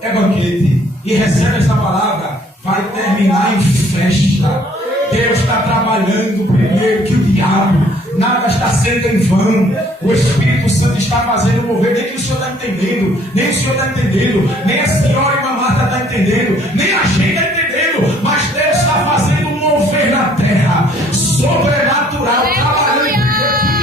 É banquete. E recebe essa palavra. Vai terminar em festa. Deus está trabalhando primeiro que o diabo. Nada está sendo em vão. O Espírito Santo está fazendo mover. Nem que o Senhor está entendendo. Nem o Senhor está entendendo. Nem a senhora e a Marta está entendendo. Nem a gente está entendendo. Mas Deus está fazendo um mover na terra. Sobrenatural. Trabalhando primeiro que o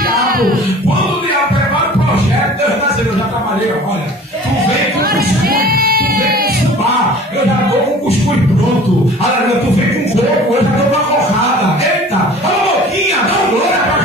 diabo. Quando o diabo prepara o projeto, Deus está dizendo: eu já trabalhei. Olha, tu vem com cuscuz. Tu vem com fubá. Eu já estou com cuscuz pronto. Aleluia, tu vem com coco. Eu já estou com a corrada. Eita, a louquinha, dá glória para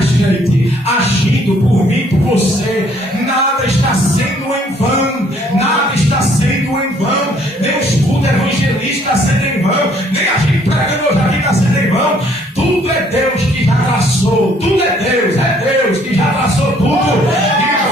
gente, agindo por mim, por você. Nada está sendo em vão. Nada está sendo em vão. Nem o escudo evangelista está sendo em vão. Nem a gente pregando hoje aqui está sendo em vão. Tudo é Deus que já traçou. Tudo é Deus que já traçou tudo. E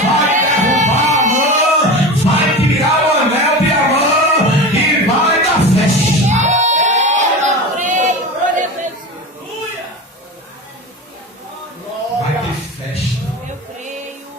vai derrubar a mão. Vai tirar o anel de Amã. E vai dar festa. Vai ter festa. Eu creio.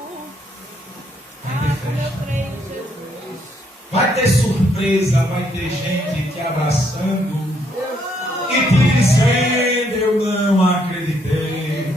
Vai ter festa. Eu creio, Jesus. Vai ter surpresa, vai ter gente te abraçando e te dizendo: eu não acreditei.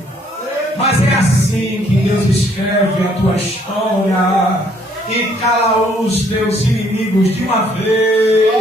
Mas é assim que Deus escreve a tua história e cala os teus inimigos de uma vez.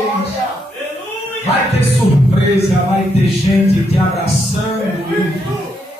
Vai ter surpresa, vai ter gente te abraçando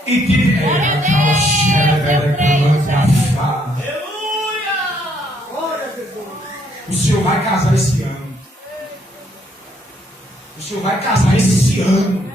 e te o Senhor vai casar esse ano. O Senhor vai casar esse ano.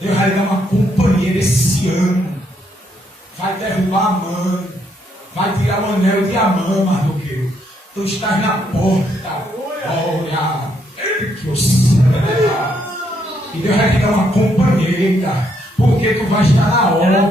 Deus vai dar uma companheira esse ano. Vai derrubar a mão. Vai tirar o anel de Amã, Mardoqueu. Tu estás na porta. Olha. Que eu sei. E Deus vai te dar uma companheira, porque tu vai estar na obra,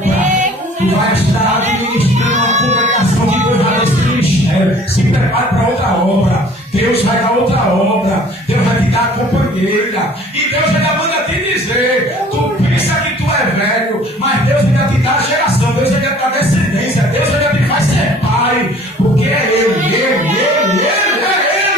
tu vai estar administrando uma congregação de Deus lá nesse ministério. Se prepare para outra obra. Deus vai dar outra obra. Deus vai te dar a companheira. E Deus ainda manda te dizer: tu pensa que tu é velho, mas Deus ainda te dá a geração. Deus ainda te dá a descendência. Deus ainda te faz ser pai, porque é Ele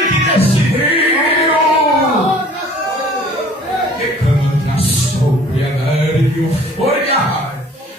que decidiu.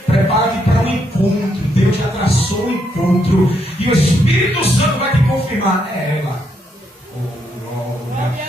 Prepara-te para um encontro. Deus já traçou o encontro e o Espírito Santo vai te confirmar: é ela.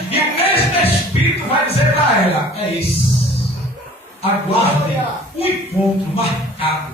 E o mesmo Espírito vai dizer para ela: é isso. Aguarde o encontro marcado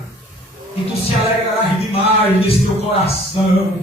e tu se alegrarás demais nesse teu coração.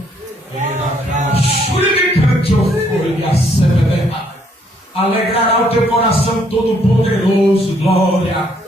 Alegrará o teu coração todo poderoso. Glória.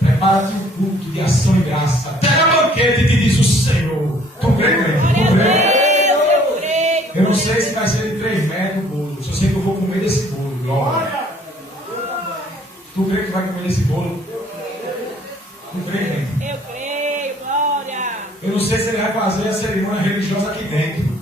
Prepara-te um culto de ação e graça. Pega banquete, te diz o Senhor. Tu crê, crente? Tu crê? Eu não sei se vai ser de 3 metros o bolo. Só sei que eu vou comer desse bolo. Glória. Tu crê que vai comer esse bolo? Tu crê, gente? Eu creio, glória. Eu não sei se ele vai fazer a cerimônia religiosa aqui dentro.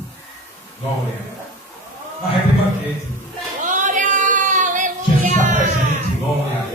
Glória. Mas vai ter banquete. Glória, Jesus está aleluia. presente. Glória.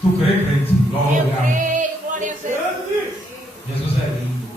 Tu crê, crente? Eu Glória. creio, glória a Deus. Jesus é lindo.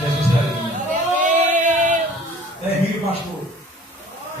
Jesus é lindo. Glória a Deus. Termino, pastor.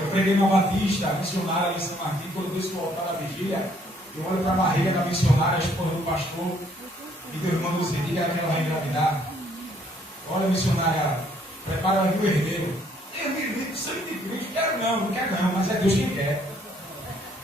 Eu preguei uma batista missionária ali em São Martinho. Quando eu disse o altar da vigília, eu olho para a barriga da missionária, a esposa do pastor, e Deus mandou dizer: diga que ela vai engravidar. Olha, missionária, prepara ela do herdeiro. Eu me livre, sangue de Cristo. Quero não quero não, mas é Deus quem quer.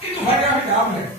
E tu vai engravidar, mulher.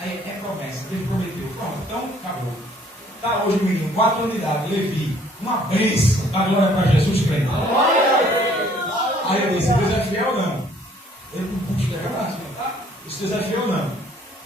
Aí é promessa, Deus prometeu. Pronto, então acabou. Está hoje o menino, 4 anos de idade, Levi, uma bênção. Dá glória para Jesus, crente. Aí eu disse: Deus é fiel ou não? Eu não pude levar na cima, tá? Isso Deus é fiel ou não?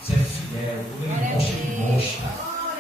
Deus é fiel, quando ele mostra,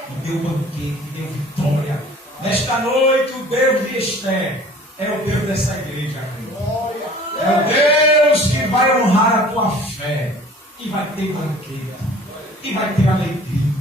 me deu banquete, me deu vitória. Nesta noite, o Deus de Esther é o Deus dessa igreja, crente. É o Deus que vai honrar a tua fé. E vai ter banquete. E vai ter alegria.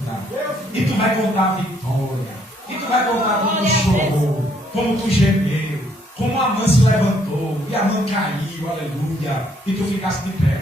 E tu vai contar a vitória. E tu vai contar como tu chorou, como tu gemeu, como a mãe se levantou e a mãe caiu, aleluia. E tu ficasse de pé.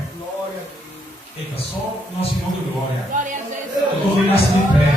Eita, só o nosso irmão de glória. Glória a Jesus. E tu ficasse de pé.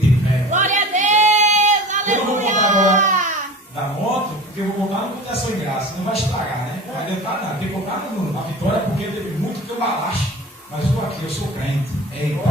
De pé. Glória a Deus. Eu não vou contar agora Aleluia. da moto, porque eu vou contar no Contação em Graça. Não vai estragar, né? Não vai adiantar nada. Tem que contar na vitória, porque teve muito que eu balaste. Mas eu estou aqui, eu sou crente. Eita.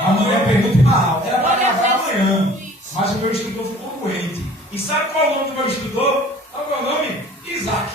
Amanhã é penúltima aula. Era para gravar amanhã. Mas o meu instrutor ficou doente. E sabe qual é o nome do meu instrutor? Sabe qual é o nome? Isaac.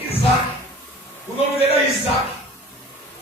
Isaac. O nome dele é Isaac.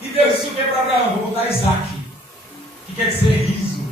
E Deus disse o que para Abraão? Vou botar Isaac. Que quer dizer riso.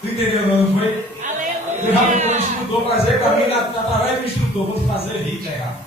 Tu entendeu, não foi? Deus já me Aleluia. instrutor para dizer para mim, através do instrutor, vou te fazer rir, pegar.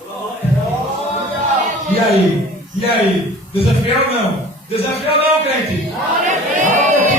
E aí? E aí? Deus é fiel ou não? Deus é fiel ou não, crente? Glória a Deus.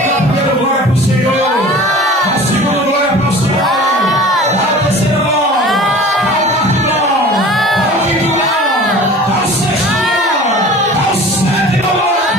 Dá a primeira glória para o Senhor. Dá a segunda glória para o Senhor. Dá a terceira glória. Dá o quarto glória. Dá o quinto glória. Dá o sexto glória. Dá o sétimo glória.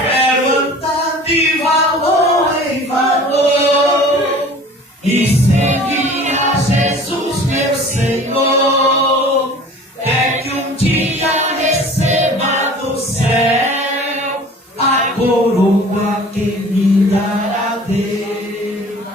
Quero andar de valor em valor e servir a Jesus, meu Senhor. É que um dia receba do céu a coroa que me dará Deus.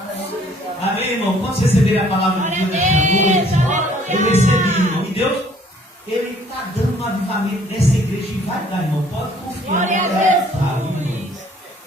Amém, irmão? Quando você receber a palavra de Deus nesta noite, eu recebi, irmão. E Deus, Ele está dando um avivamento nessa igreja e vai dar, irmão. Pode confiar. Glória a Deus. Irmão.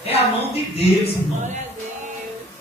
É a mão de Deus, irmão. Glória a Deus.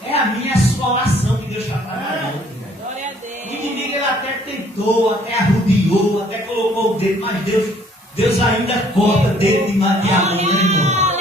É a minha e a sua oração que Deus está trabalhando, irmão. Glória a O Deus. inimigo ele até tentou, até arrodeou, até colocou o dedo, mas Deus ainda corta dedo de mão, né, irmão?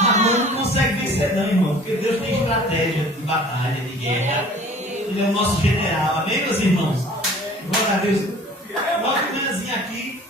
A mão não consegue vencer não, irmão, porque Deus tem estratégia de batalha, de guerra. Ele é o nosso general, amém, meus irmãos? Glória a Deus. Logo de manhãzinha aqui,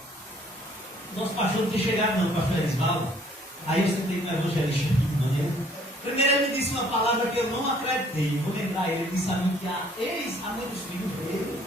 nosso pastor não tem chegado não, pastor Esvaldo. Aí eu sentei com o evangelista aqui de manhã. Primeiro ele me disse uma palavra que eu não acreditei. Vou lembrar ele disse a mim que a ex-mãe dos filhos dele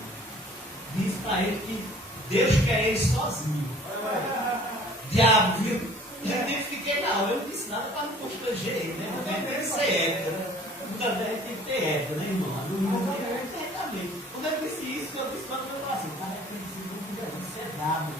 disse para ele que Deus quer ele sozinho. Diabo, viu? Eu identifiquei na hora, eu não disse nada para não constranger ele, né? Porque tem que ser ética, né? Muitas vezes tem que ter ética, né, irmão? Quando ele disse isso, eu disse para o meu coração, cara, isso é brabo.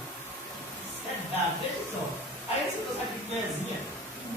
Isso é brabo, veja só. Aí ele sentou aqui de manhãzinha.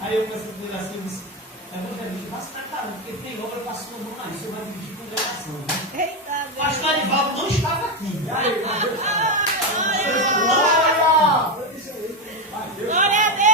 Aí eu pensei com ele assim, eu disse, evangelista, mas tá caramba, porque tem obra para a sua mão aí, o senhor vai dirigir congregação. Né? Eita, Deus. Pastor Arivaldo não estava aqui. Glória a Deus.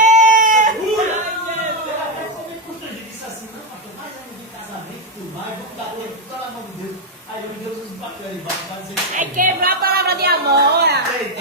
Ele até ficou meio constrangido, disse assim, não, pastor, mas é um de casamento e tudo mais, vamos dar glória toda na mão de Deus. Aí eu me Deus usa o papel Arivaldo para dizer que É quebrar a palavra de amor. Eita,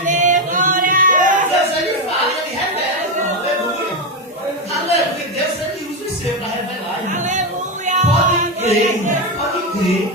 Deus. Glória. Deus, ele fala, ele revela, irmão. Aleluia. Aleluia. Deus, ele usa o seu para revelar, irmão. Aleluia. Pode crer, irmão. Pode crer.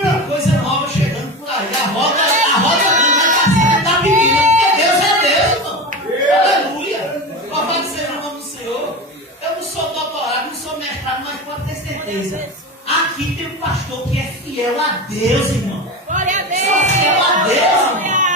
Tem coisa nova chegando por aí. A roda não vai passar da menina, porque Deus é Deus, irmão. Aleluia. Louvado seja o nome do Senhor. Eu não sou doutorado, não sou mestrado, mas pode ter certeza. Aqui tem um pastor que é fiel a Deus, irmão. Glória a Deus. Sou fiel a Deus, irmão.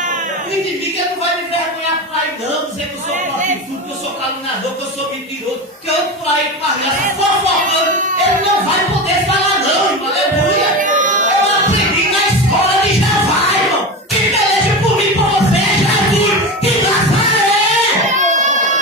O inimigo não vai me envergonhar por aí, não. Dizer que eu sou prostituto, que eu sou caluniador, que eu sou mentiroso, que eu por aí com a graça fofocando. Ele não vai poder falar, não, irmão. Aleluia. Eu aprendi na escola de Jeová, irmão. Quem peleja por mim, por você, é Jesus de Nazaré.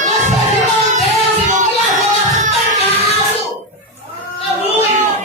Nós somos irmão de Deus, irmão, que levou nosso pecado. Aleluia, irmão.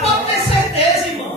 Pode ter certeza, irmão.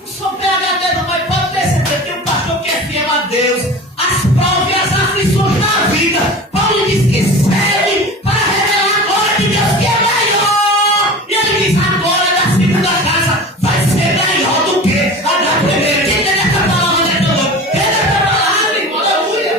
Não sou PhD, não, mas pode ter certeza. Tem um pastor que é fiel a Deus. As provas e as aflições da vida. Paulo diz que serve para revelar a glória de Deus que é melhor. E ele diz: a glória da segunda casa vai ser melhor do que a da primeira. Quem tem essa palavra nessa noite? Quem tem essa palavra, irmão? Aleluia.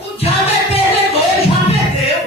O diabo é perdedor, ele já perdeu.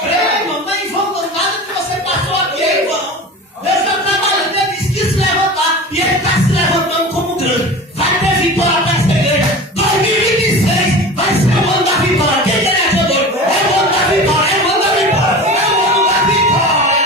Creia, irmão, não inventa nada que você passou aqui, irmão. Deus está trabalhando, ele disse que se levantar. E ele está se levantando como grande. Vai ter vitória para essa igreja. 2026 vai ser o ano da vitória. Quem tem essa noite? É o ano da vitória, é o ano da vitória, é o ano da vitória.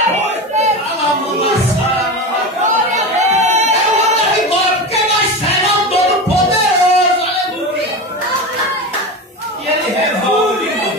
Fala, mamãe, é o ano da vitória, porque nós seremos ao Todo-Poderoso. Aleluia. E ele revolve, irmão.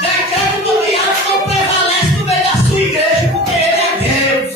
Decreto do diabo não prevalece no meio da sua igreja, porque ele é Deus.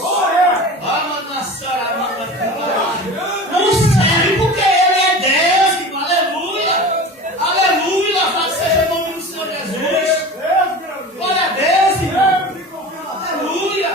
Não serve porque ele é Deus, irmão. Aleluia. Aleluia. Louvado seja o nome do Senhor Jesus. Glória a Deus, irmão. Aleluia.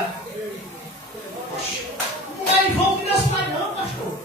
Não é em vão que Deus faz, não, pastor.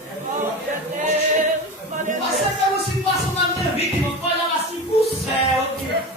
Mas você tem uma situação na minha vida, irmão, pode olhar assim pro céu.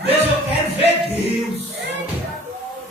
Deus, eu quero ver Deus.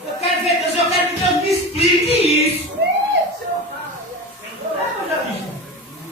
Eu quero ver Deus, eu quero que Deus me explique isso.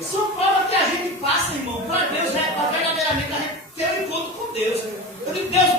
São provas que a gente passa, irmão, para Deus, para verdadeiramente a gente ter um encontro com Deus. Eu digo: Deus,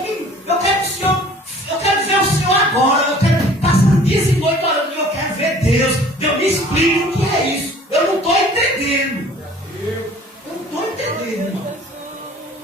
eu quero que o Senhor, eu quero ver o Senhor agora, eu quero passar dias e noite orando, eu quero ver Deus. Deus me explica o que é isso. Eu não estou entendendo. Eu não estou entendendo, irmão.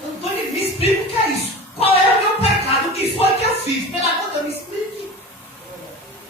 Eu não estou entendendo. Me explica o que é isso. Qual é o meu pecado? O que foi que eu fiz? Pelo amor de Deus, me explique.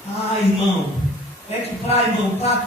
Ah, irmão. É que para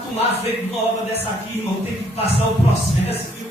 tomar a frente de uma obra dessa aqui, irmão, tem que passar o processo, viu?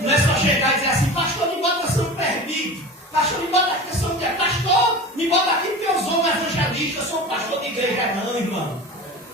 Não é só chegar e dizer assim: pastor, me bota que eu não permite. Pastor, me bota aqui que eu sou mulher. Pastor, me bota aqui porque eu sou um evangelista, eu sou um pastor de igreja. Não, irmão.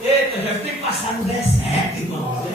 Eita, já tem que passar no deserto, irmão.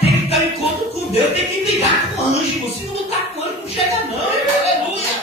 Tem que ter um encontro com Deus, tem que brigar com o anjo, irmão. Se não lutar com o anjo, não chega não. Aleluia.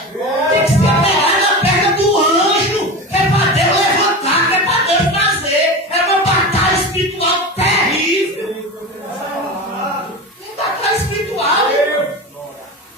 Tem que se apegar na perna do anjo. É para Deus levantar, é para Deus fazer. É uma batalha espiritual terrível. Uma batalha espiritual.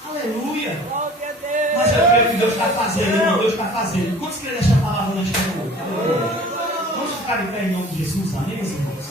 Aleluia. Mas eu creio que Deus está fazendo, irmão. Deus está fazendo. Quantos querem essa palavra nesta noite? Vamos ficar de pé em nome de Jesus, amém, meus irmãos?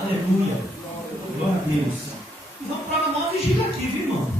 Aleluia. Glória a Deus. E vamos programar uma vigília aqui, viu, irmão?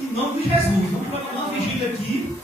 Em nome de Jesus. Vamos programar uma vigília aqui.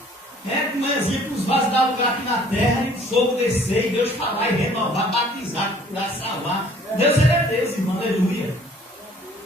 Com um exemplo, os vasos dar lugar aqui na terra, e o fogo descer, e Deus falar e renovar, batizar, curar, salvar. Deus, ele é Deus, irmão. Aleluia.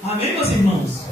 Amém, meus irmãos?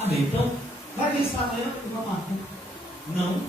Amém. Então, vai pensar amanhã? Não.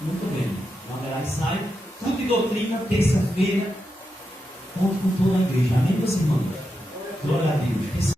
Muito bem. Não haverá ensaio. Culto de doutrina, terça-feira. Conto com toda a igreja. Amém, meus irmãos? Glória a Deus.